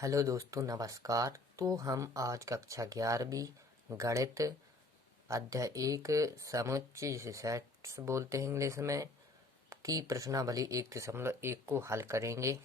Hello दोस्तों, नमस्कार। तो हम आज कक्षा 11वीं गणित अध्याय 1 समुच्चय जिसे सेट्स बोलते हैं इंग्लिश में की प्रश्नावली 1.1 को हल करेंगे।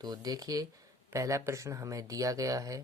तो देखिए, पहला प्रश्न हमें दिया गया है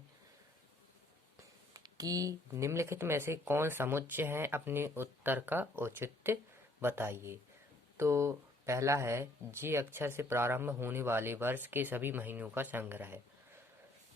कि निम्नलिखित में से कौन समुच्चय है, अपने उत्तर का औचित्य बताइए। तो पहला है जी अक्षर से प्रारंभ होने वाले वर्ष के सभी महीनों का संग्रह है।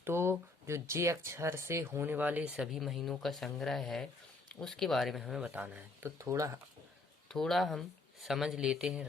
तो जो जे अक्षर से होने वाले सभी महीनों का संग्रह है उसके बारे में हमें बताना है। तो थोड़ा हम समझ लेते हैं,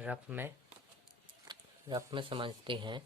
रफ में समझते हैं।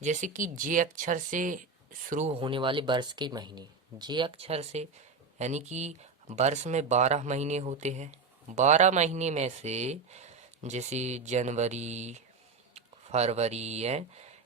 जैसे कि जे अक्षर से शुरू होने वाले वर्ष के महीने, जे अक्षर से यानी कि वर्ष में 12 महीने होते हैं। 12 महीने में से जैसे जनवरी, फरवरी है,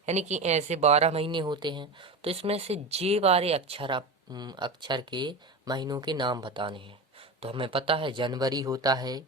यानी कि ऐसे 12 महीने होते हैं। तो इसमें से जे वाले अक्षर के महीनों के नाम बताने हैं। तो हमें पता है जनवरी होता है,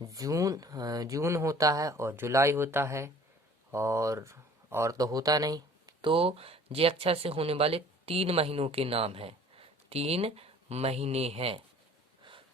जून होता है और जुलाई होता है, और तो होता नहीं। तो जे अक्षर से होने वाले 3 महीनों के नाम हैं, 3 महीने हैं।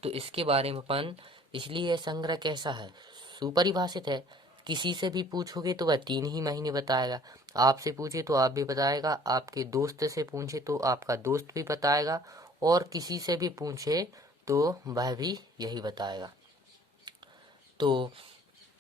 तो इसके बारे में अपन, इसलिए यह संग्रह कैसा है, सुपरिभाषित है। किसी से भी पूछोगे तो वह 3 ही महीने बताएगा, आपसे पूछे तो आप भी बताएगा, आपके दोस्त से पूछे तो आपका दोस्त भी बताएगा, और किसी से भी पूछे तो वह भी यही बताएगा। तो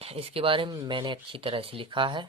इसके बारे में मैंने अच्छी तरह से लिखा है,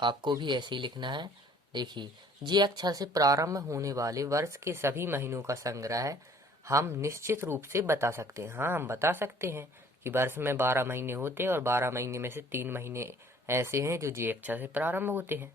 आपको भी ऐसे ही लिखना है। देखिए, जे अक्षर से प्रारंभ होने वाले वर्ष के सभी महीनों का संग्रह है। हम निश्चित रूप से बता सकते हैं, हाँ हम बता सकते हैं कि वर्ष में 12 महीने होते हैं और 12 महीने में से 3 महीने ऐसे हैं जो जे अक्षर से प्रारंभ होते हैं,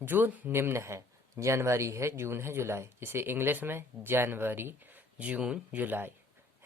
जो निम्न है। जनवरी है, जून है, जुलाई, जिसे इंग्लिश में जनवरी, जून, जुलाई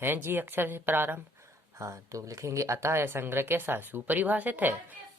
हैं जे अक्षर से प्रारंभ। हाँ, तो लिखेंगे अतः यह संग्रह कैसा सुपरिभाषित है,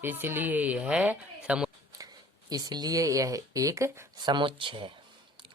इसलिए यह एक समुच्चय है।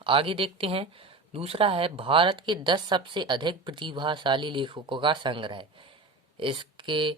आगे देखते हैं। दूसरा है भारत के 10 सबसे अधिक प्रतिभाशाली लेखकों का संग्रह। इसके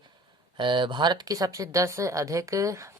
भारत के सबसे 10 अधिक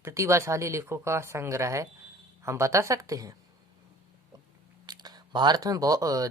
प्रतिभाशाली लेखकों का संग्रह है, हम बता सकते हैं। भारत में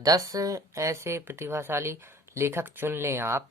10 ऐसे प्रतिभाशाली लेखक चुन लें आप,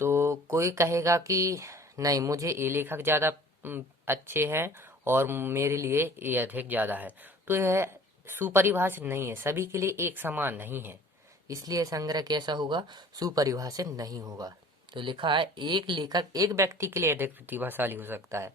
तो कोई कहेगा कि नहीं, मुझे ये लेखक ज़्यादा अच्छे हैं और मेरे लिए ये अधिक ज़्यादा है। तो यह सुपरिभाषित नहीं है, सभी के लिए एक समान नहीं है, इसलिए संग्रह कैसा होगा, सुपरिभाषित नहीं होगा। तो लिखा है एक लेखक एक व्यक्ति के लिए अधिक प्रतिभाशाली हो सकता है।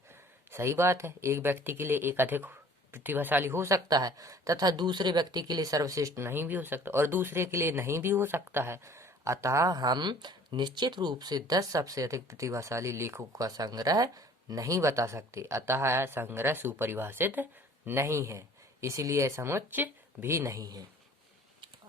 सही बात है, एक व्यक्ति के लिए एक अधिक प्रतिभाशाली हो सकता है तथा दूसरे व्यक्ति के लिए सर्वश्रेष्ठ नहीं भी हो सकता, और दूसरे के लिए नहीं भी हो सकता है। अतः हम निश्चित रूप से 10 सबसे अधिक प्रतिभाशाली लेखकों का संग्रह नहीं बता सकते, अतः संग्रह सुपरिभाषित नहीं है, इसलिए समुच्चय भी नहीं है।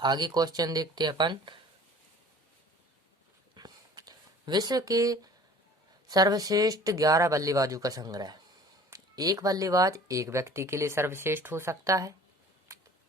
आगे क्वेश्चन देखते हैं अपन। विश्व के सर्वश्रेष्ठ 11 बल्लेबाजों का संग्रह। एक बल्लेबाज एक व्यक्ति के लिए सर्वश्रेष्ठ हो सकता है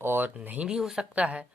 और नहीं भी हो सकता है,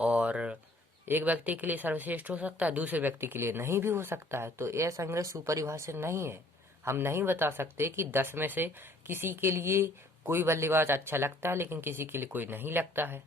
और एक व्यक्ति के लिए सर्वश्रेष्ठ हो सकता है, दूसरे व्यक्ति के लिए नहीं भी हो सकता है। तो यह संग्रह सुपरिभाषित नहीं है। हम नहीं बता सकते कि 10 में से किसी के लिए कोई बल्लेबाज अच्छा लगता है लेकिन किसी के लिए कोई नहीं लगता है।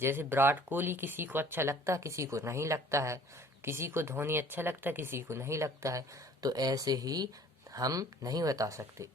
जैसे विराट कोहली किसी को अच्छा लगता है, किसी को नहीं लगता है, किसी को धोनी अच्छा लगता है, किसी को नहीं लगता है। तो ऐसे ही हम नहीं बता सकते।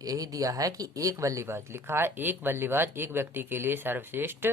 यही दिया है कि एक बल्लेबाज, लिखा है एक बल्लेबाज एक व्यक्ति के लिए सर्वश्रेष्ठ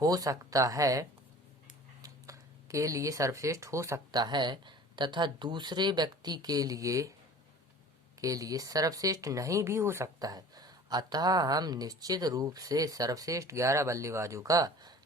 हो सकता है, तथा दूसरे व्यक्ति के लिए सर्वश्रेष्ठ नहीं भी हो सकता है। अतः हम निश्चित रूप से सर्वश्रेष्ठ 11 बल्लेबाजों का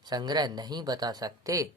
संग्रह नहीं बता सकते,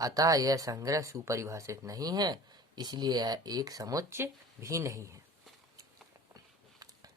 अतः यह संग्रह सुपरिभाषित नहीं है, इसलिए यह एक समुच्चय भी नहीं है।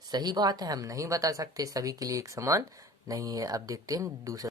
सही बात है, हम नहीं बता सकते, सभी के लिए एक समान नहीं है। अब देखते हैं दूसरा।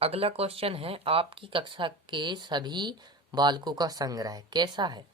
अगला क्वेश्चन है आपकी कक्षा के सभी बालकों का संग्रह कैसा है।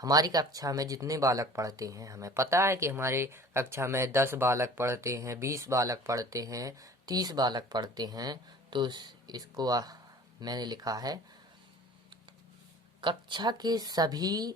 हमारी कक्षा में जितने बालक पढ़ते हैं, हमें पता है कि हमारे कक्षा में 10 बालक पढ़ते हैं, 20 बालक पढ़ते हैं, 30 बालक पढ़ते हैं। तो इसको मैंने लिखा है कक्षा के सभी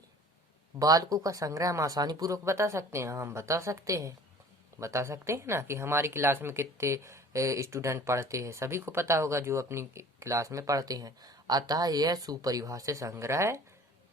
बालकों का संग्रह हम आसानी पूर्वक बता सकते हैं। हम बता सकते हैं ना कि हमारी क्लास में कितने स्टूडेंट पढ़ते हैं, सभी को पता होगा जो अपनी क्लास में पढ़ते हैं। अतः यह सुपरिभाषित संग्रह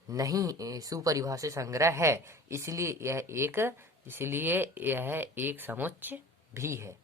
नहीं, सुपरिभाषित संग्रह है, इसलिए यह एक समुच्चय भी है।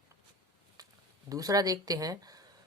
दूसरा देखते हैं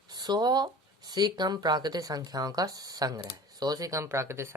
100 से कम प्राकृतिक संख्याओं का संग्रह। 100 से कम प्राकृतिक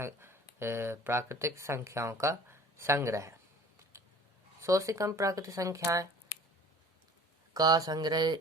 संख्याओं का संग्रह। 100 से कम प्राकृतिक संख्याएं का संग्रह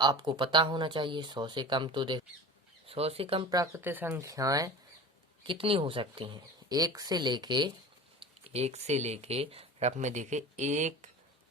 आपको पता होना चाहिए। 100 से कम 100 से कम प्राकृतिक संख्याएं कितनी हो सकती हैं? एक से लेके रफ में देखे 1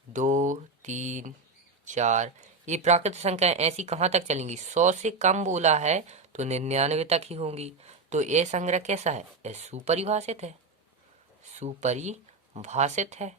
2 3 4, ये प्राकृतिक संख्याएं ऐसी कहाँ तक चलेंगी? 100 से कम बोला है तो 99 तक ही होंगी। तो यह संग्रह कैसा है? यह सुपरिभाषित है।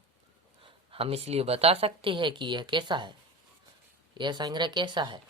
हम इसलिए बता सकते हैं कि यह कैसा है, यह संग्रह कैसा है?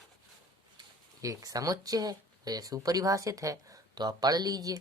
एक समुच्चय है, यह सुपरिभाषित है। तो आप पढ़ लीजिए।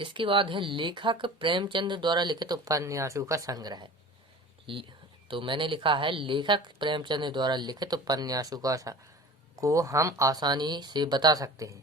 इसके बाद है लेखक प्रेमचंद द्वारा लिखित उपन्यासों का संग्रह। तो मैंने लिखा है लेखक प्रेमचंद द्वारा लिखित उपन्यासों को हम आसानी से बता सकते हैं।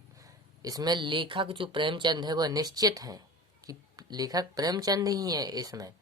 इसमें लेखक जो प्रेमचंद है वह निश्चित है कि लेखक प्रेमचंद ही है इसमें।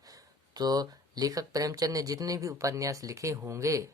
तो लेखक प्रेमचंद ने जितने भी उपन्यास लिखे होंगे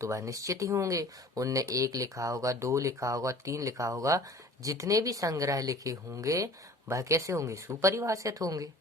तो वह निश्चित ही होंगे। उनने 1 लिखा होगा, 2 लिखा होगा, 3 लिखा होगा। जितने भी संग्रह लिखे होंगे वह कैसे होंगे? सुपरिभाषित होंगे।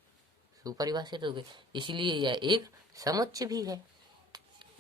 इसलिए यह एक समुच्चय भी है।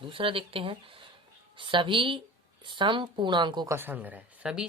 दूसरा देखते हैं सभी समपूर्णांकों का संग्रह। सभी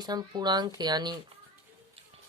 समपूर्णांक यानी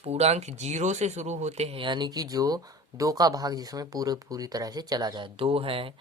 पूर्णांक 0 से शुरू होते हैं, यानी कि जो 2 का भाग जिसमें पूरी तरह से चला जाए। 2 है,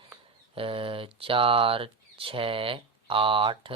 4 6 8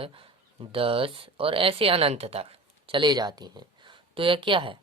10 और ऐसे अनंत तक चले जाती हैं। तो यह क्या है?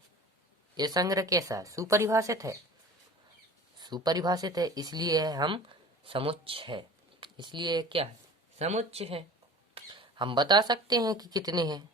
यह संग्रह कैसा है? सुपरिभाषित है। इसलिए हम समुच्चय है। इसलिए क्या है? समुच्चय है। हम बता सकते हैं कि कितने हैं।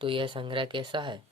तो यह संग्रह कैसा है?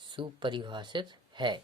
सुपरिभाषित है।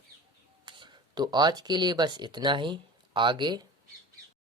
तो आज के लिए बस इतना ही। आगे